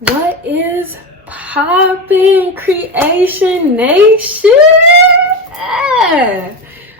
What is poppin', Creation Nation?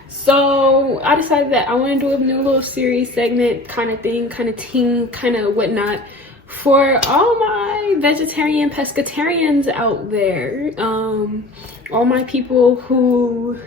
So I decided that I want to do a new little series segment kind of thing, kind of team, kind of whatnot for all my vegetarian pescatarians out there. All my people who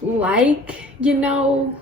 like, you know,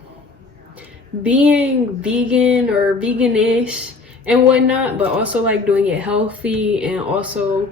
being vegan or veganish and whatnot, but also like doing it healthy and also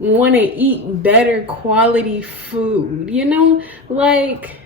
want to eat better quality food, you know? Like,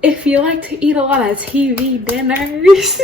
if you like to eat a lot of TV dinners,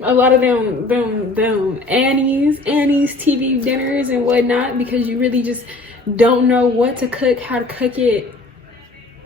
a lot of them Annie's TV dinners and whatnot, because you really just don't know what to cook, how to cook it,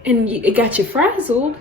and it got you frazzled.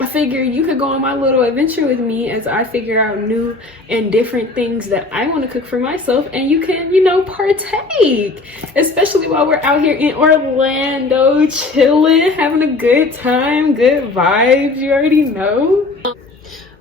I figure you could go on my little adventure with me as I figure out new and different things that I want to cook for myself, and you can, you know, partake, especially while we're out here in Orlando chilling, having a good time, good vibes, you already know.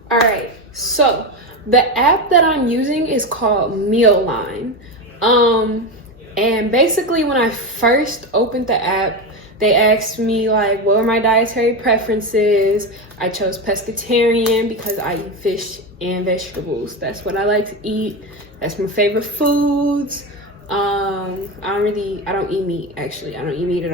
All right, so the app that I'm using is called Mealime. And basically when I first opened the app, they asked me like what were my dietary preferences. I chose pescatarian because I eat fish and vegetables. That's what I like to eat. That's my favorite foods. I don't eat meat, actually. I don't eat meat at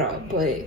all, but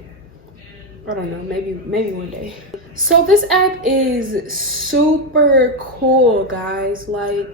I don't know, maybe one day. So this app is super cool, guys. Like,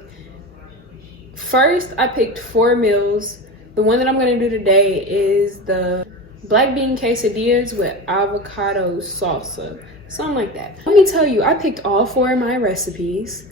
first I picked 4 meals. The one that I'm gonna do today is the black bean quesadillas with avocado salsa, something like that. Let me tell you, I picked all 4 of my recipes,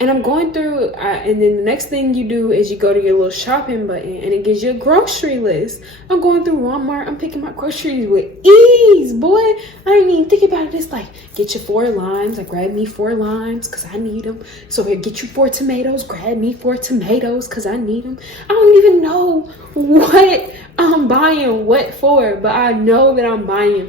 and I'm going through, and then the next thing you do is you go to your little shopping button and it gives you a grocery list. I'm going through Walmart, I'm picking my groceries with ease, boy. I didn't even think about it. It's like, get your 4 limes. I grabbed me 4 limes because I need them. So here, get you 4 tomatoes. Grab me 4 tomatoes because I need them. I don't even know what I'm buying what for, but I know that I'm buying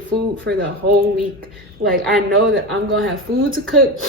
food for the whole week. Like, I know that I'm gonna have food to cook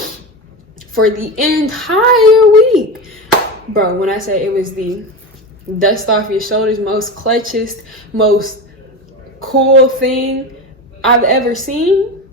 for the entire week. Bro, when I say it was the dust off your shoulders, most clutchest, most cool thing I've ever seen,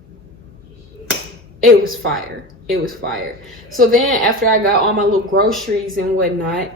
it was fire. It was fire. So then after I got all my little groceries and whatnot,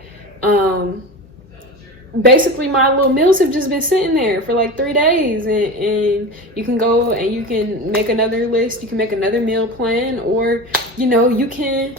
basically my little meals have just been sitting there for like 3 days, and you can go and you can make another list, you can make another meal plan, or you know, you can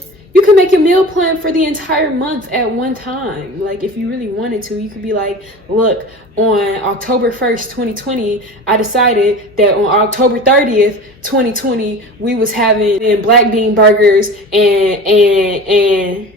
make a meal plan for the entire month at one time. Like, if you really wanted to, you could be like, look, on October 1st 2020 I decided that on October 30th 2020 we was having black bean burgers and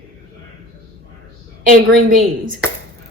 green beans,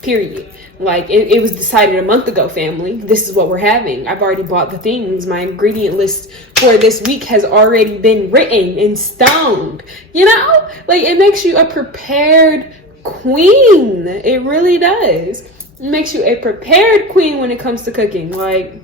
period. Like, it was decided a month ago, family. This is what we're having. I've already bought the things. My ingredient list for this week has already been written and stoned. You know? Like, it makes you a prepared queen. It really does. It makes you a prepared queen when it comes to cooking. Like,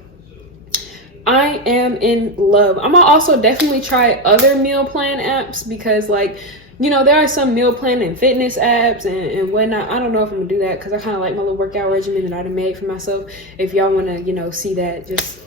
I am in love. I'm gonna also definitely try other meal plan apps because, like, you know, there are some meal plan and fitness apps and whatnot. I don't know if I'm gonna do that because I kind of like my little workout regimen that I done made for myself. If y'all want to, you know, see that, just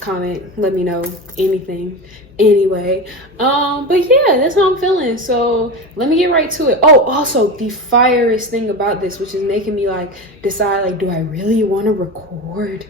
comment, let me know, anything. Anyway, but yeah, that's how I'm feeling. So let me get right to it. Oh, also the firest thing about this, which is making me like decide, like, do I really want to record?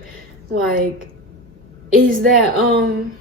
Like, is that when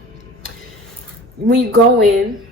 you go in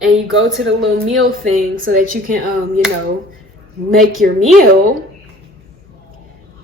and you go to the little meal thing so that you can, you know, make your meal,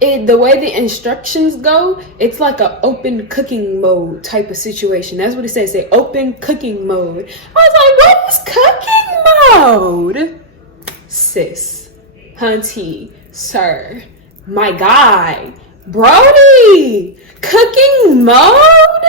the way the instructions go, it's like an open cooking mode type of situation. That's what it says, say open cooking mode. I was like, what is cooking mode? Sis, hunty, sir, my guy, Brody, cooking mode?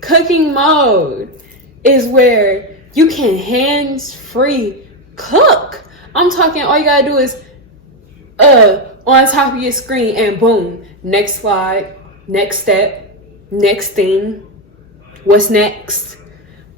Cooking mode is where you can hands-free cook. I'm talking, all you gotta do is on top of your screen and boom, next slide, next step, next thing, what's next?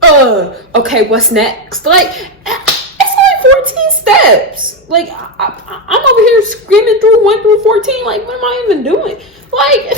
Okay, what's next? Like, it's like 14 steps. Like, I'm over here screaming through 1 through 14. Like, what am I even doing? Like,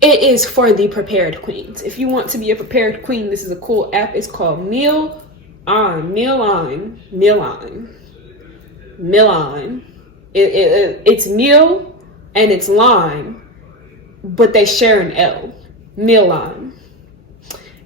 it is for the prepared queens. If you want to be a prepared queen, this is a cool app. It's called Mealime. It's meal and it's lime, but they share an L. Mealime.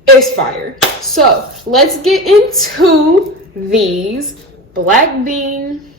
It's fire. So let's get into these black bean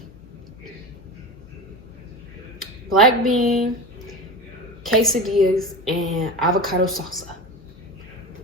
quesadillas and avocado salsa.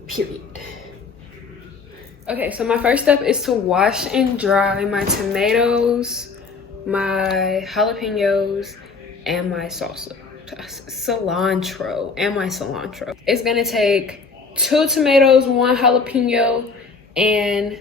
Period. Okay, so my first step is to wash and dry my tomatoes, my jalapenos, and my salsa. Cilantro. It's gonna take 2 tomatoes, 1 jalapeno, and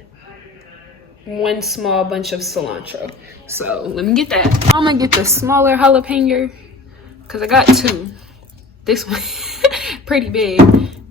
1 small bunch of cilantro. So let me get that. I'm gonna get the smaller jalapeno because I got 2. This one pretty big,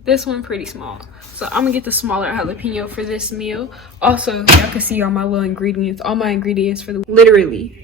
this one pretty small. So I'm gonna get the smaller jalapeno for this meal. Also, y'all can see all my little ingredients, all my ingredients for the literally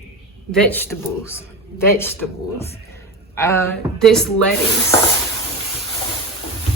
vegetables. This lettuce.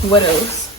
What else?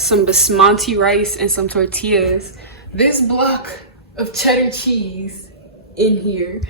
Some basmati rice and some tortillas. This block of cheddar cheese in here.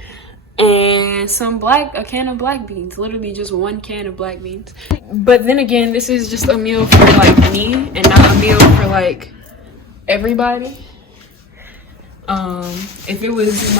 And a can of black beans. Literally just 1 can of black beans. But then again, this is just a meal for like me and not a meal for like everybody. If it was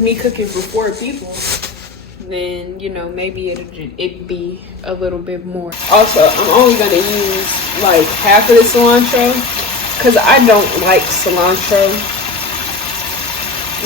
me cooking for 4 people, then you know, maybe it'd be a little bit more. Also, I'm only gonna use like half of the cilantro because I don't like cilantro.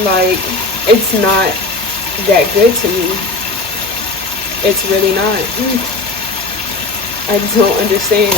Like, it's not that good to me. It's really not. I don't understand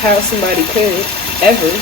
how somebody could ever.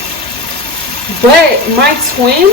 But my twin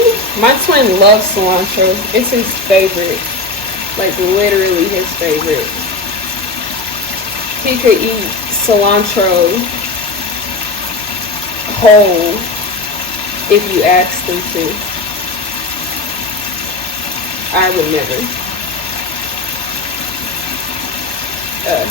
loves cilantro. It's his favorite. Like, literally his favorite. He could eat cilantro whole if you asked him to. I would never.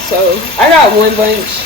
So I got 1 bunch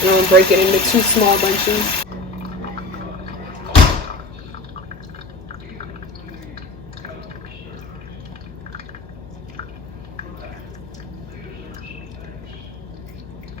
and I'm gonna break it into 2 small bunches.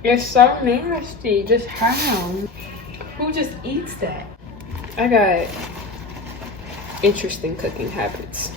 It's so nasty. Just how? Who just eats that? I got interesting cooking habits.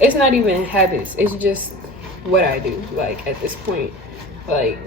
It's not even habits. It's just what I do. Like, at this point, like,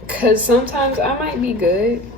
because sometimes I might be good.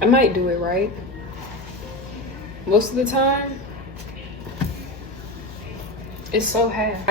I might do it right. Most of the time, it's so half.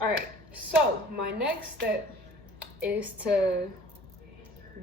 Alright, so my next step is to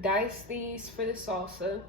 dice these for the salsa,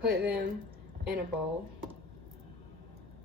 put them in a bowl.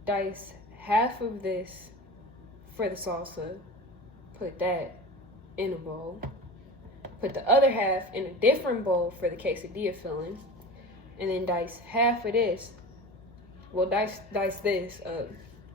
Dice half of this for the salsa, put that in a bowl. Put the other half in a different bowl for the quesadilla filling, and then dice half of this. Well, dice this,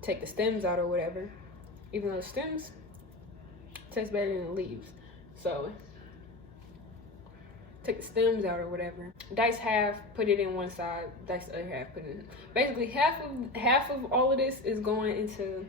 take the stems out or whatever, even though the stems taste better than the leaves. So take the stems out or whatever. Dice half, put it in one side. Dice the other half, put it in. Basically, half of all of this is going into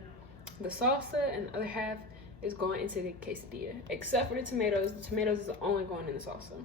the salsa, and the other half is going into the quesadilla. Except for the tomatoes. The tomatoes is only going in the salsa.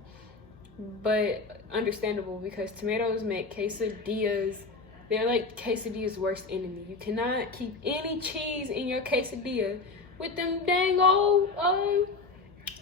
But understandable, because tomatoes make quesadillas. They're like quesadillas' worst enemy. You cannot keep any cheese in your quesadilla with them dang old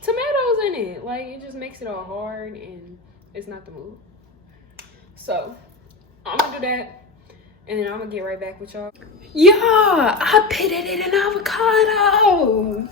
tomatoes in it. Like, it just makes it all hard and it's not the move. So I'm gonna do that and then I'm gonna get right back with y'all. Yeah, I put it in an avocado.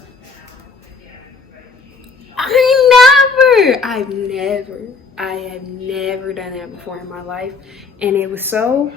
I have never done that before in my life, and it was so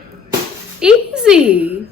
easy.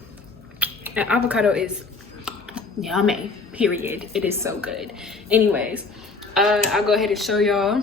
And avocado is yummy, period. It is so good. Anyways, I'll go ahead and show y'all.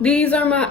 These are my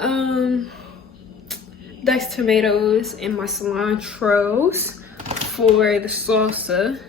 diced tomatoes and my cilantros for the salsa.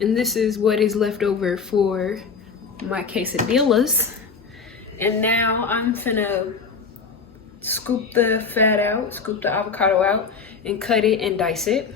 And this is what is left over for my quesadillas. And now I'm finna scoop the fat out, scoop the avocado out, and cut it and dice it.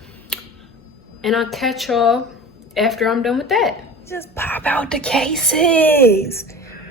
And I'll catch y'all after I'm done with that. Just pop out the cases.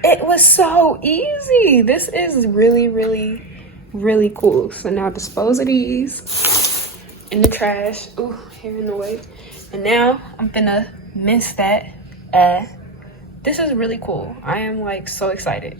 It was so easy. This is really, really, really cool. So now dispose of these in the trash. Ooh, here in the way. And now I'm finna mince that. This is really cool. I am like so excited.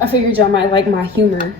I figured y'all might like my humor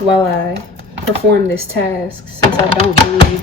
while I perform this task, since I don't need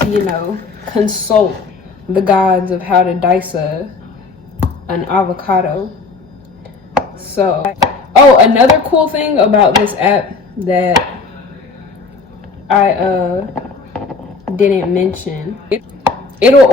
to, you know, consult the gods of how to dice an avocado. So, oh, another cool thing about this app that I didn't mention, it'll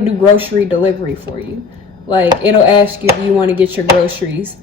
do grocery delivery for you. Like, it'll ask you, do you want to get your groceries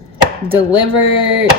delivered,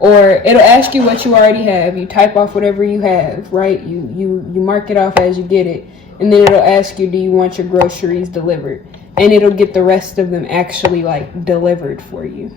or it'll ask you what you already have. You type off whatever you have, right? You mark it off as you get it, and then it'll ask you, do you want your groceries delivered? And it'll get the rest of them actually like delivered for you.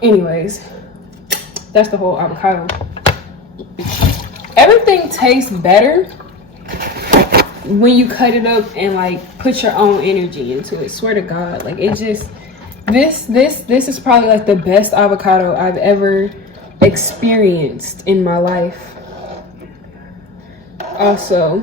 Anyways, that's the whole avocado. Everything tastes better when you cut it up and like put your own energy into it. Swear to God, like it just, this is probably like the best avocado I've ever experienced in my life. Also,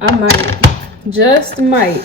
I might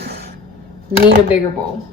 need a bigger bowl.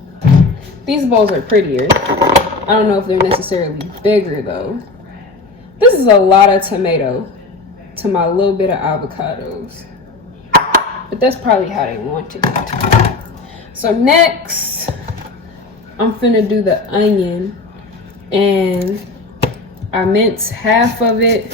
These bowls are prettier. I don't know if they're necessarily bigger though. This is a lot of tomato to my little bit of avocados, but that's probably how they want it. So next, I'm finna do the onion, and I mince half of it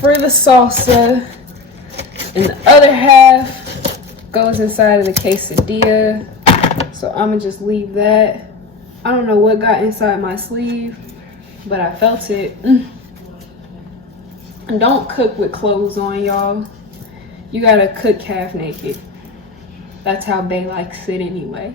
for the salsa, and the other half goes inside of the quesadilla. So I'm gonna just leave that. I don't know what got inside my sleeve, but I felt it. Don't cook with clothes on, y'all. You gotta cook half naked. That's how Bae likes it anyway.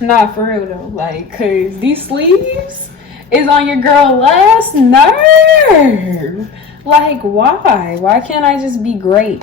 Nah, for real though. Like, cause these sleeves is on your girl last nerve. Like, why? Why can't I just be great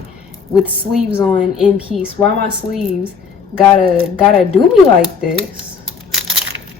with sleeves on in peace? Why my sleeves gotta do me like this?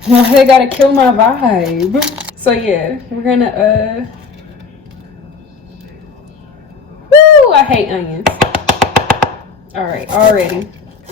Why they gotta kill my vibe? So yeah, we're gonna woo, I hate onions. Alright, already.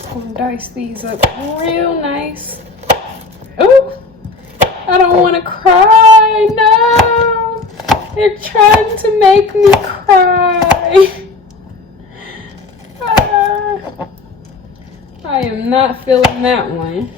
I'm gonna dice these up real nice. Ooh, I don't wanna cry, no. They're trying to make me cry. I am not feeling that one.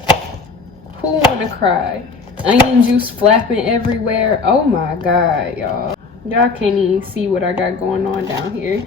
Who wanna cry? Onion juice flapping everywhere. Oh my God, y'all. Y'all can't even see what I got going on down here.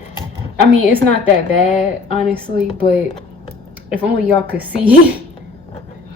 I mean, it's not that bad, honestly, but if only y'all could see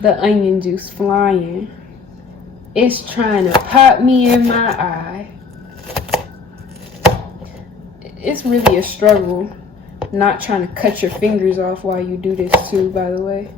the onion juice flying. It's trying to pop me in my eye. It's really a struggle not trying to cut your fingers off while you do this too, by the way.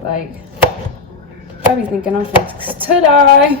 Like, I be thinking I'm fixed to die.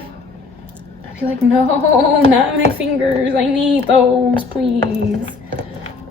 I be like, no, not my fingers. I need those, please.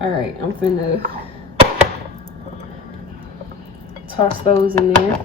Alright, I'm finna toss those in there.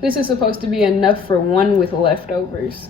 This is supposed to be enough for one with leftovers.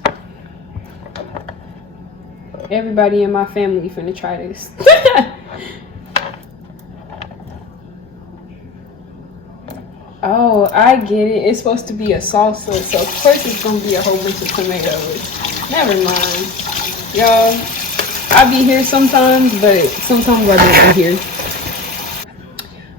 Everybody in my family finna try this. Oh, I get it. It's supposed to be a salsa, so of course it's gonna be a whole bunch of tomatoes. Never mind. Y'all, I be here sometimes, but sometimes I don't be here.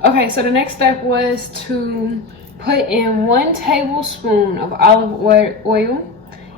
Okay, so the next step was to put in 1 tablespoon of olive oil,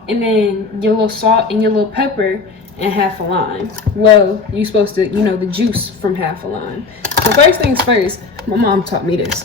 and then your little salt and your little pepper, and half a lime. Well, you're supposed to, you know, the juice from half a lime. So first things first, my mom taught me this.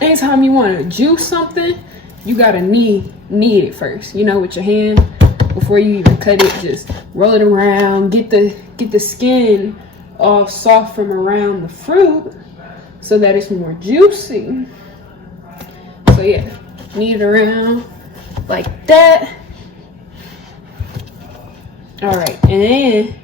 anytime you want to juice something, you gotta knead it first, you know, with your hand. Before you even cut it, just roll it around, get the skin all soft from around the fruit so that it's more juicy. So yeah, knead it around like that. All right, and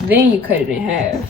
then you cut it in half.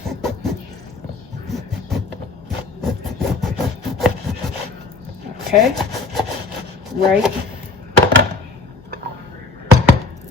Okay, right.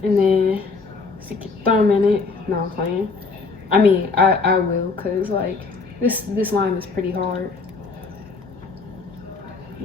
And then stick your thumb in it. No, I'm playing. I mean, I will, cause like this lime is pretty hard.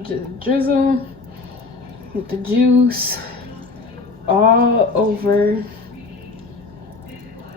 Just drizzle with the juice all over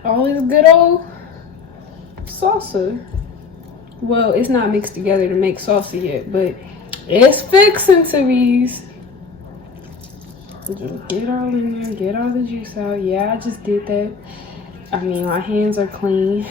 all this good old salsa. Well, it's not mixed together to make salsa yet, but it's fixing to be. Just get all in there, get all the juice out. Yeah, I just did that. I mean, my hands are clean.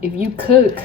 If you cook,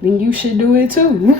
then you should do it too.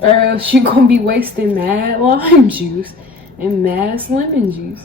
Or else you're gonna be wasting mad lime juice and mad lemon juice.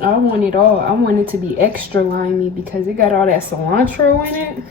I want it all. I want it to be extra limey because it got all that cilantro in it.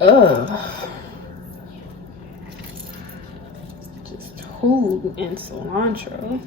Ugh. Just whole and cilantro.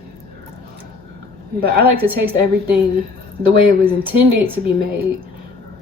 But I like to taste everything the way it was intended to be made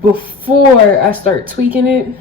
before I start tweaking it.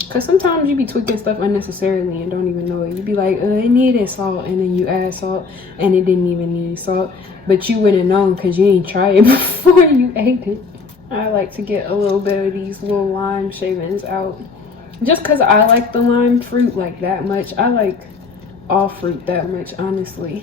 Because sometimes you be tweaking stuff unnecessarily and don't even know it. You be like, it needed salt, and then you add salt and it didn't even need salt. But you wouldn't know because you ain't tried it before you ate it. I like to get a little bit of these little lime shavings out. Just because I like the lime fruit like that much. I like all fruit that much, honestly.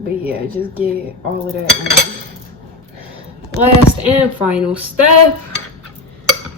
But yeah, just get all of that out. Last and final step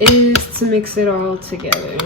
is to mix it all together.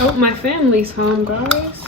Oh, my family's home, guys.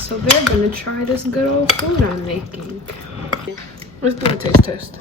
So they're gonna try this good old food I'm making. Let's do a taste test.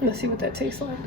Let's see what that tastes like.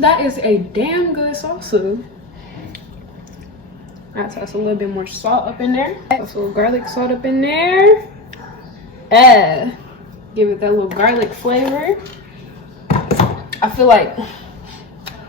That is a damn good salsa. I toss a little bit more salt up in there. Toss a little garlic salt up in there. Give it that little garlic flavor. I feel like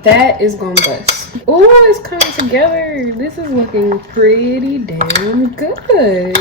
that is gonna bust. Oh, it's coming together. This is looking pretty damn good.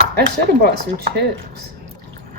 I should have bought some chips.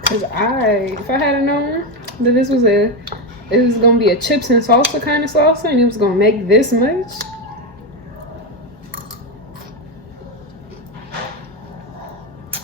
Cause if I had known that this was it was gonna be a chips and salsa kind of salsa and it was gonna make this much.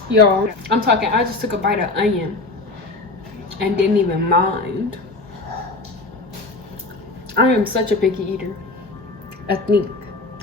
Y'all, I'm talking, I just took a bite of onion and didn't even mind. I am such a picky eater, I think.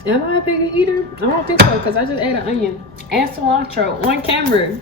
Am I a picky eater? I don't think so, because I just ate an onion and cilantro on camera.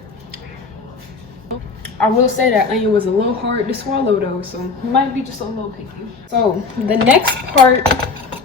I will say that onion was a little hard to swallow though, so might be just a little picky. So the next part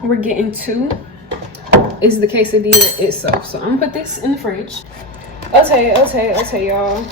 we're getting to is the quesadilla itself. So I'm gonna put this in the fridge. Okay, y'all.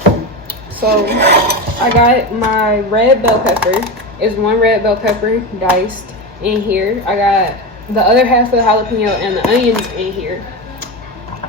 So I got my red bell pepper. It's one red bell pepper diced in here. I got the other half of the jalapeno and the onions in here.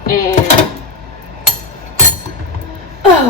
And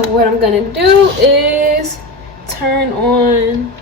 what I'm gonna do is turn on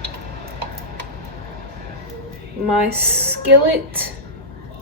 my skillet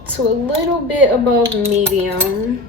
to a little bit above medium,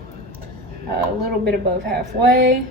a little bit above halfway.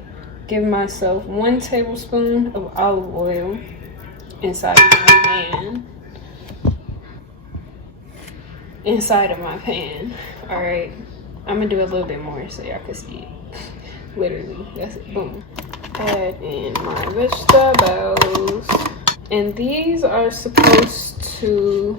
Give myself 1 tablespoon of olive oil inside of my pan. All right, I'm gonna do a little bit more so y'all can see it. Literally, that's it. Boom. Add in my vegetables, and these are supposed to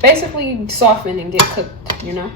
basically soften and get cooked, you know.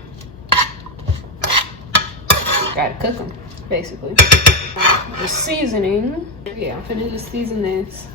Gotta cook them, basically. The seasoning, yeah, I'm finna just season this,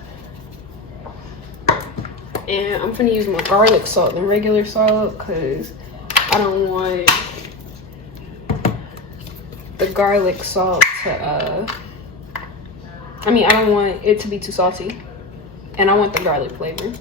and I'm finna use more garlic salt than regular salt because I don't want the garlic salt to I don't want it to be too salty, and I want the garlic flavor.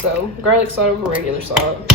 So garlic salt over regular salt.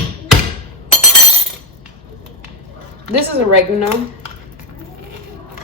This is oregano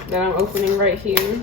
that I'm opening right here.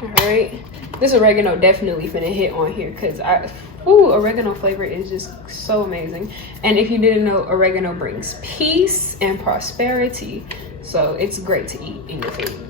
All right, this oregano definitely finna hit on here because oregano flavor is just so amazing. And if you didn't know, oregano brings peace and prosperity, so it's great to eat in your food.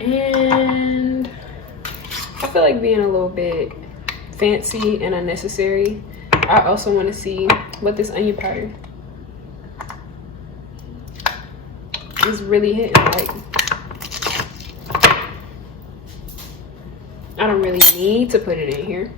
And I feel like being a little bit fancy and unnecessary, I also want to see what this onion powder is really hitting. Like, I don't really need to put it in here,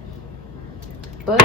but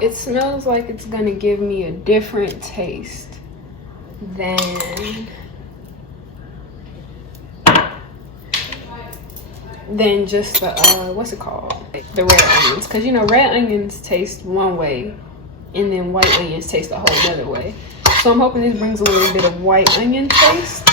it smells like it's gonna give me a different taste than just the what's it called, the red onions, because you know red onions taste one way and then white onions taste a whole other way. So I'm hoping this brings a little bit of white onion taste.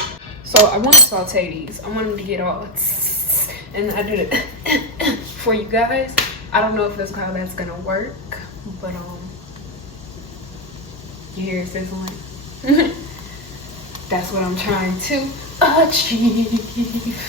So I want to saute these. I want them to get all and I did it for you guys. I don't know if that's how that's gonna work, but you hear it sizzling. That's what I'm trying to achieve.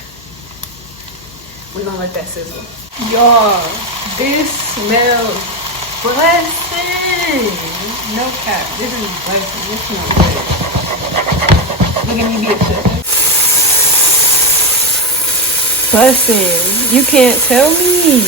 We're gonna let that sizzle. Y'all, this smells blessing. No cap, this is blessing. This smells good. Look at me be a chef. Blessing. You can't tell me.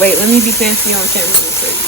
Wait, let me be fancy on camera real quick.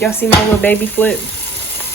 Y'all see my little baby flip?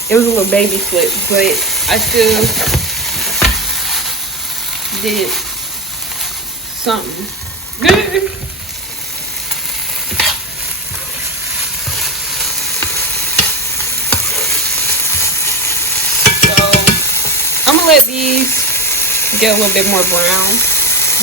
It was a little baby flip, but I still did something good. So I'm gonna let these get a little bit more brown.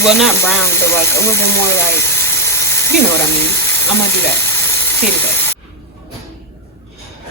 Well, not brown, but like a little bit more like, you know what I mean. I'm gonna do that. See you in a sec.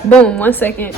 Boom, 1 second.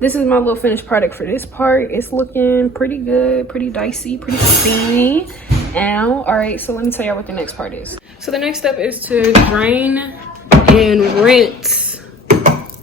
This is my little finished product for this part. It's looking pretty good, pretty dicey, pretty steamy. Now, all right, so let me tell y'all what the next part is. So the next step is to drain and rinse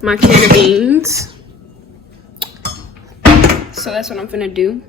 my can of beans. So that's what I'm gonna do.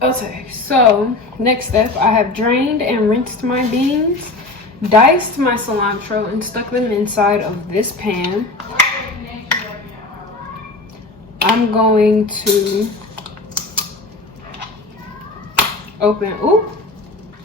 Okay, so next step, I have drained and rinsed my beans, diced my cilantro and stuck them inside of this pan. I'm going to open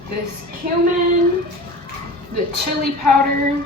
this cumin, the chili powder,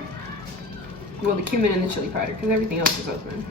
well, the cumin and the chili powder because everything else is open.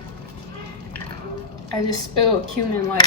I just spilled cumin like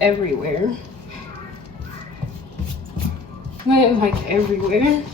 everywhere. Like everywhere.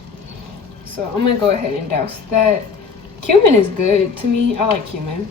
So I'm gonna go ahead and douse that. Cumin is good to me. I like cumin.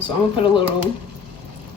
So I'm gonna put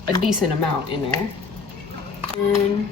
a decent amount in there. And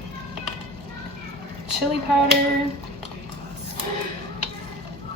chili powder.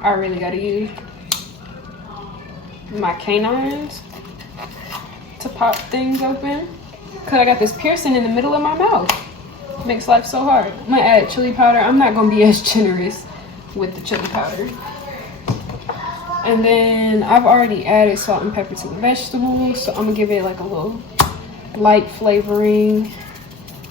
I really gotta use my canines to pop things open. Cause I got this piercing in the middle of my mouth. Makes life so hard. I'm gonna add chili powder. I'm not gonna be as generous with the chili powder. And then I've already added salt and pepper to the vegetables, so I'm gonna give it like a little light flavoring.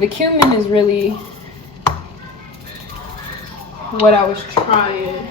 The cumin is really what I was trying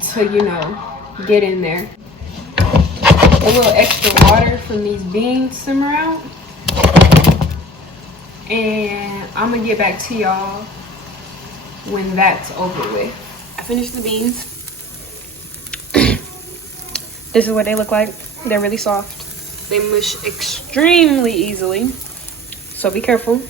to, you know, get in there. A little extra water from these beans simmer out. And I'm gonna get back to y'all when that's over with. I finished the beans. This is what they look like. They're really soft. They mush extremely easily, so be careful.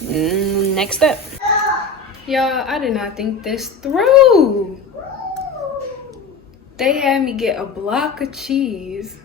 Next step. Y'all, I did not think this through. They had me get a block of cheese,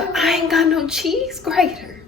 but I ain't got no cheese grater.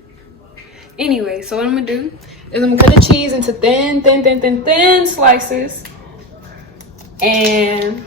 Anyway, so what I'm gonna do is I'm gonna cut the cheese into thin slices, and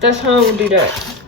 that's how I'm gonna do that.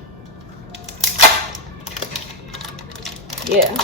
Yeah,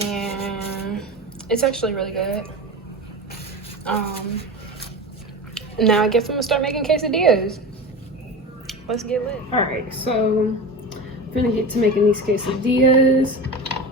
and it's actually really good. Now I guess I'm gonna start making quesadillas. Let's get lit. All right, so I'm gonna get to making these quesadillas.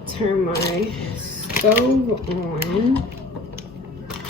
Turn my stove on.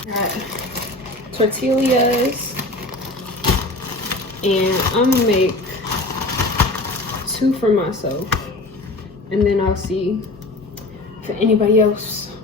Got tortillas, and I'm gonna make 2 for myself, and then I'll see if anybody else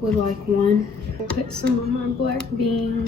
would like 1. I'll put some of my black bean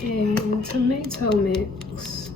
and tomato mix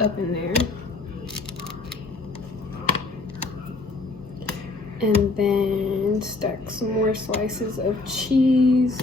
up in there, and then stack some more slices of cheese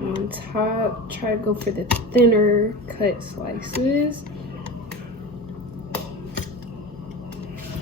on top. Try to go for the thinner cut slices.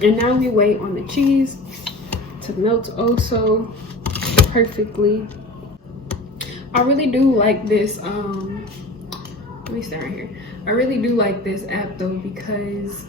And now we wait on the cheese to melt also perfectly. I really do like this, let me start right here. I really do like this app though, because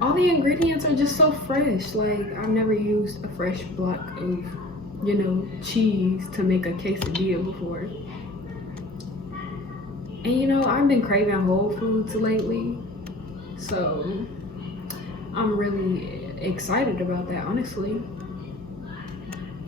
all the ingredients are just so fresh. Like, I've never used a fresh block of, you know, cheese to make a quesadilla before. And you know, I've been craving Whole Foods lately, so I'm really excited about that, honestly.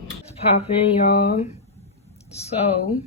It's popping, y'all. So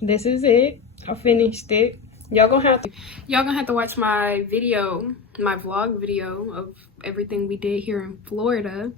this is it. I finished it. Y'all gonna have to watch my video, my vlog video of everything we did here in Florida,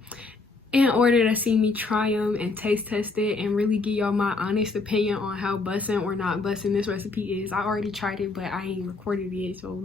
in order to see me try them and taste test it and really give y'all my honest opinion on how bussin' or not bussin' this recipe is. I already tried it, but I ain't recorded it, so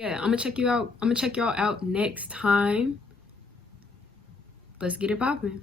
yeah, I'm gonna check y'all out next time. Let's get it poppin'.